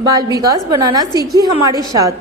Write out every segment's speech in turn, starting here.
बाल विकास बनाना सीखिए हमारे साथ।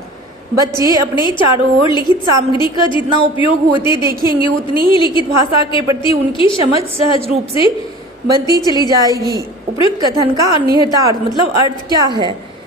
बच्चे अपने चारों ओर लिखित सामग्री का जितना उपयोग होते देखेंगे उतनी ही लिखित भाषा के प्रति उनकी समझ सहज रूप से बनती चली जाएगी। उपयुक्त कथन का निहितार्थ मतलब अर्थ क्या है?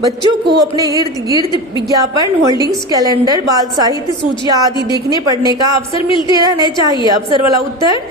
बच्चों को अपने इर्द गिर्द विज्ञापन, होल्डिंग्स, कैलेंडर, बाल साहित्य, सूचियाँ आदि देखने पढ़ने का अवसर मिलते रहने चाहिए। अवसर वाला उत्तर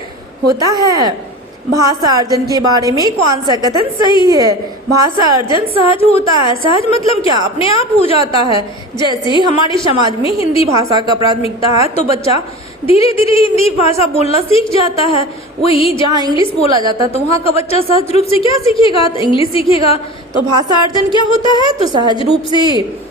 होता है। भाषा अर्जन के बारे में कौन सा कथन सही है? भाषा अर्जन सहज होता है। सहज मतलब क्या? अपने आप हो जाता है। जैसे हमारे समाज में हिंदी भाषा का प्राथमिकता है तो बच्चा धीरे धीरे हिंदी भाषा बोलना सीख जाता है। वही जहाँ इंग्लिश बोला जाता है तो वहाँ का बच्चा सहज रूप से क्या सीखेगा? तो इंग्लिश सीखेगा। तो भाषा अर्जन क्या होता है? तो सहज रूप से।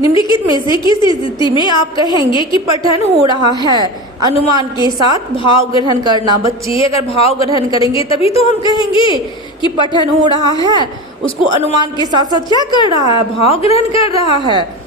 निम्नलिखित में से किस स्थिति में आप कहेंगे कि पठन हो रहा है? अनुमान के साथ भाव ग्रहण करना। बच्चे अगर भाव ग्रहण करेंगे तभी तो हम कहेंगे कि पठन हो रहा है। उसको अनुमान के साथ साथ क्या कर रहा है? भाव ग्रहण कर रहा है।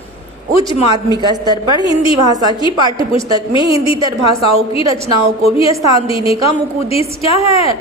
उच्च माध्यमिक स्तर पर हिंदी भाषा की पाठ्य पुस्तक में हिंदीतर भाषाओं की रचनाओं को भी स्थान देने का मुख्य उद्देश्य क्या है?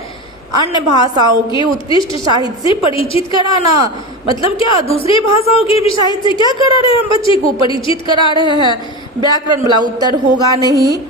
अन्य भाषाओं के उत्कृष्ट साहित्य से परिचित कराना। मतलब क्या? दूसरी भाषाओं के भी साहित्य से क्या करा रहे हैं? हम बच्चे को परिचित करा रहे हैं। व्याकरण वाला उत्तर होगा नहीं।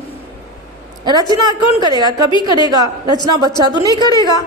रचना कौन करेगा? कभी करेगा। रचना बच्चा तो नहीं करेगा।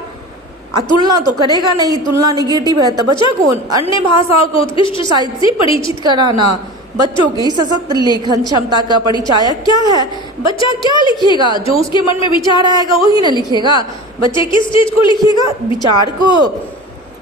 तुलना तो करेगा नहीं। तुलना निगेटिव है तो बच्चा कौन? अन्य भाषाओं के उत्कृष्ट साहित्य से परिचित कराना। बच्चों की सशक्त लेखन क्षमता का परिचायक क्या है? बच्चा क्या लिखेगा? जो उसके मन में विचार आएगा वही ना लिखेगा। बच्चे किस चीज को लिखेगा? विचार को।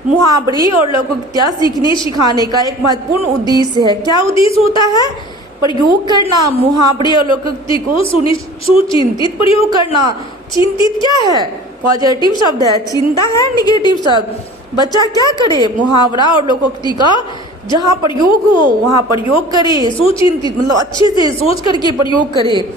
मुहावरे और लोकोक्तियां सीखने सिखाने का एक महत्वपूर्ण उद्देश्य है। क्या उद्देश्य होता है? प्रयोग करना। मुहावरे और लोकोक्ति को सुचिंतित प्रयोग करना। चिंतित क्या है? पॉजिटिव शब्द है। चिंता है निगेटिव शब्द। बच्चा क्या करे? मुहावरा और लोकोक्ति का जहाँ प्रयोग हो वहाँ प्रयोग करे। सुचिंतित मतलब अच्छे से सोच करके प्रयोग करे।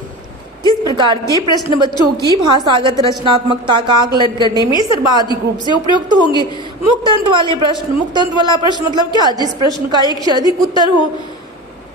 किस प्रकार के प्रश्न बच्चों की भाषागत रचनात्मकता का आकलन करने में सर्वाधिक रूप से उपयुक्त होंगे? मुक्त अंत वाले प्रश्न। मुक्त अंत वाला प्रश्न मतलब क्या? जिस प्रश्न का एक से अधिक उत्तर हो।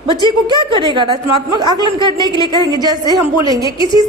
बच्चे को क्या करेगा? रचनात्मक आकलन करने के लिए कहेंगे। जैसे हम बोलेंगे किसी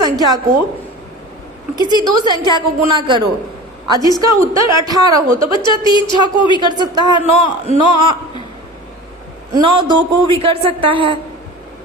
दो संख्या को गुना करो और जिसका उत्तर 18 हो तो बच्चा 3 6 को भी कर सकता है, 9 2 को भी कर सकता है।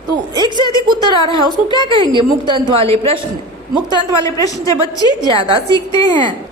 तो एक से अधिक उत्तर आ रहा है उसको क्या कहेंगे? मुक्त अंत वाले प्रश्न। मुक्त अंत वाले प्रश्न से बच्चे ज्यादा सीखते हैं।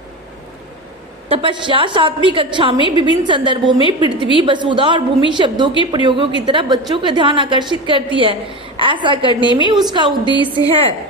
तपस्या 7वीं कक्षा में विभिन्न संदर्भों में पृथ्वी, वसुधा और भूमि शब्दों के प्रयोगों की तरफ बच्चों का ध्यान आकर्षित करती है। ऐसा करने में उसका उद्देश्य है।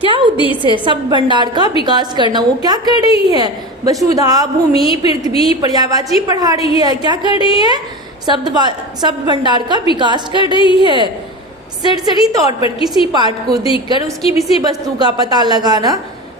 क्या उद्देश्य है? शब्द भंडार का विकास करना। वो क्या कर रही है? वसुधा, भूमि, पृथ्वी, पर्यायवाची पढ़ा रही है। क्या कर रही है? शब्द भंडार का विकास कर रही है। सरसरी तौर पर किसी पाठ को देखकर उसकी विषय वस्तु का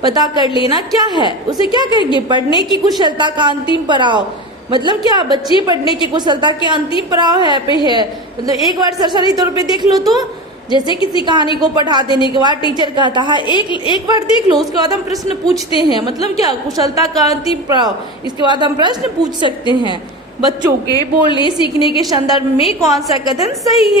पता कर लेना क्या है? उसे क्या कहेंगे? पढ़ने की कुशलता का अंतिम पड़ाव। मतलब क्या? बच्चे पढ़ने की कुशलता के अंतिम पड़ाव पे है। मतलब एक बार सरसरी तौर पे देख लो तो जैसे किसी कहानी को पढ़ा देने के बाद टीचर कहता है एक बार देख लो, उसके बाद हम प्रश्न पूछते हैं। मतलब क्या? कुशलता का अंतिम पड़ाव। इसके बाद हम प्रश्न पूछ सकते हैं। बच्चों के बोलने सीखने के संदर्भ में कौन सा कथन सही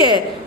है?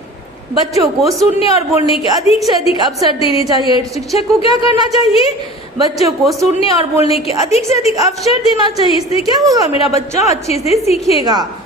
बच्चों को सुनने और बोलने के अधिक से अधिक अवसर देने चाहिए। शिक्षक को क्या करना चाहिए? बच्चों को सुनने और बोलने के अधिक से अधिक अवसर देना चाहिए। इससे क्या होगा? मेरा बच्चा अच्छे से सीखेगा।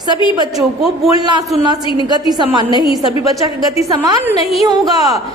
सभी बच्चों को बोलना सुनना सीखने गति समान नहीं। सभी बच्चा की गति समान नहीं होगा।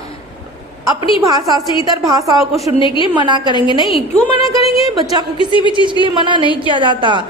अपनी भाषा से इतर भाषाओं को सुनने के लिए मना करेंगे नहीं। क्यों मना करेंगे? बच्चा को किसी भी चीज के लिए मना नहीं किया जाता।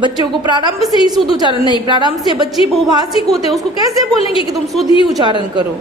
बच्चों को प्रारंभ से ही शुद्ध उच्चारण नहीं। प्रारंभ से बच्चे बहुभाषिक होते हैं, उसको कैसे बोलेंगे कि तुम शुद्ध ही उच्चारण करो?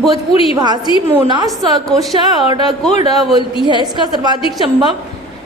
भोजपुरी भाषी मोना स को श और र को र बोलती है। इसका सर्वाधिक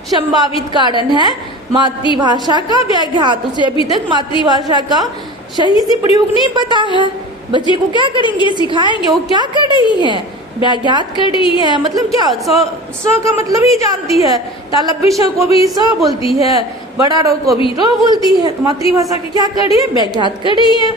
संभावित कारण है मातृभाषा का व्याघात। उसे अभी तक मातृभाषा का सही से प्रयोग नहीं पता है। बच्चे को क्या करेंगे? सिखाएंगे। वो क्या कर रही है? व्याघात कर रही है। मतलब क्या? स का मतलब ही जानती है। तालव्य श को भी स बोलती है, बड़ा रो को भी रो बोलती है। तो मातृभाषा की क्या कर रही है? व्याघात कर रही है,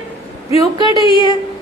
प्रयोग कर रही है।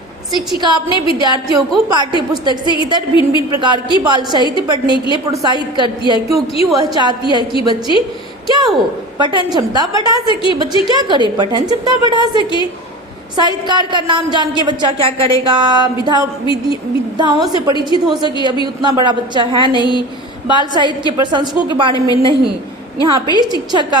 शिक्षिका अपने विद्यार्थियों को पाठ्य पुस्तक से इतर भिन्न भिन्न प्रकार की बाल साहित्य पढ़ने के लिए प्रोत्साहित करती है, क्योंकि वह चाहती है कि बच्चे क्या हो? पठन क्षमता बढ़ा सके। बच्चे क्या करे? पठन क्षमता बढ़ा सके। साहित्यकार का नाम जान के बच्चा क्या करेगा? विधाओं से परिचित हो सके। अभी उतना बड़ा बच्चा है नहीं। बाल साहित्य के प्रशंसकों के बारे में नहीं। यहाँ पे शिक्षक का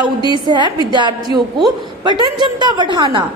उद्देश्य है विद्यार्थियों को पठन क्षमता बढ़ाना।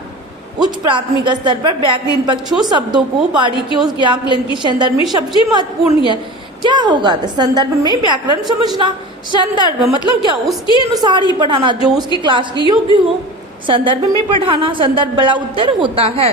उच्च प्राथमिक स्तर पर व्याकरण पक्षों शब्दों को बारीकियों के आकलन के संदर्भ में सबसे महत्वपूर्ण है। क्या होगा? तो संदर्भ में व्याकरण समझना। संदर्भ मतलब क्या? उसके अनुसार ही पढ़ाना जो उसके क्लास के योग्य हो। संदर्भ में पढ़ाना, संदर्भ बड़ा उत्तर होता है।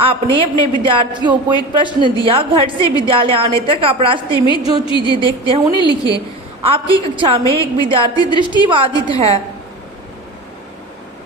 आपने अपने विद्यार्थियों को एक प्रश्न दिया, घर से विद्यालय आने तक आप रास्ते में जो चीजें देखते हैं उन्हें लिखें। आपकी कक्षा में एक विद्यार्थी दृष्टिबाधित है,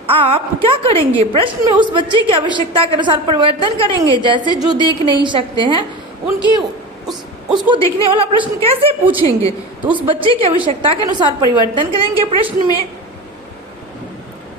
आप क्या करेंगे? प्रश्न में उस बच्चे की आवश्यकता के अनुसार परिवर्तन करेंगे। जैसे जो देख नहीं सकते हैं उनकी उसको देखने वाला प्रश्न कैसे पूछेंगे? तो उस बच्चे की आवश्यकता के अनुसार परिवर्तन करेंगे प्रश्न में।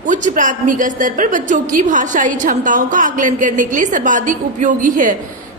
उच्च प्राथमिक स्तर पर बच्चों की भाषाई क्षमताओं का आकलन करने के लिए सर्वाधिक उपयोगी है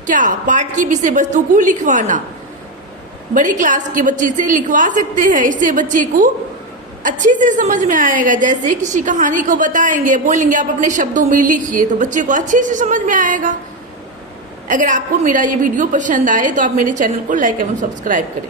क्या? पाठ की विषय वस्तु को लिखवाना। बड़ी क्लास के बच्चे से लिखवा सकते हैं, इससे बच्चे को अच्छे से समझ में आएगा। जैसे किसी कहानी को बताएंगे, बोलेंगे आप अपने शब्दों में लिखिए, तो बच्चे को अच्छे से समझ में आएगा। अगर आपको मेरा ये वीडियो पसंद आए तो आप मेरे चैनल को लाइक एवं सब्सक्राइब करें।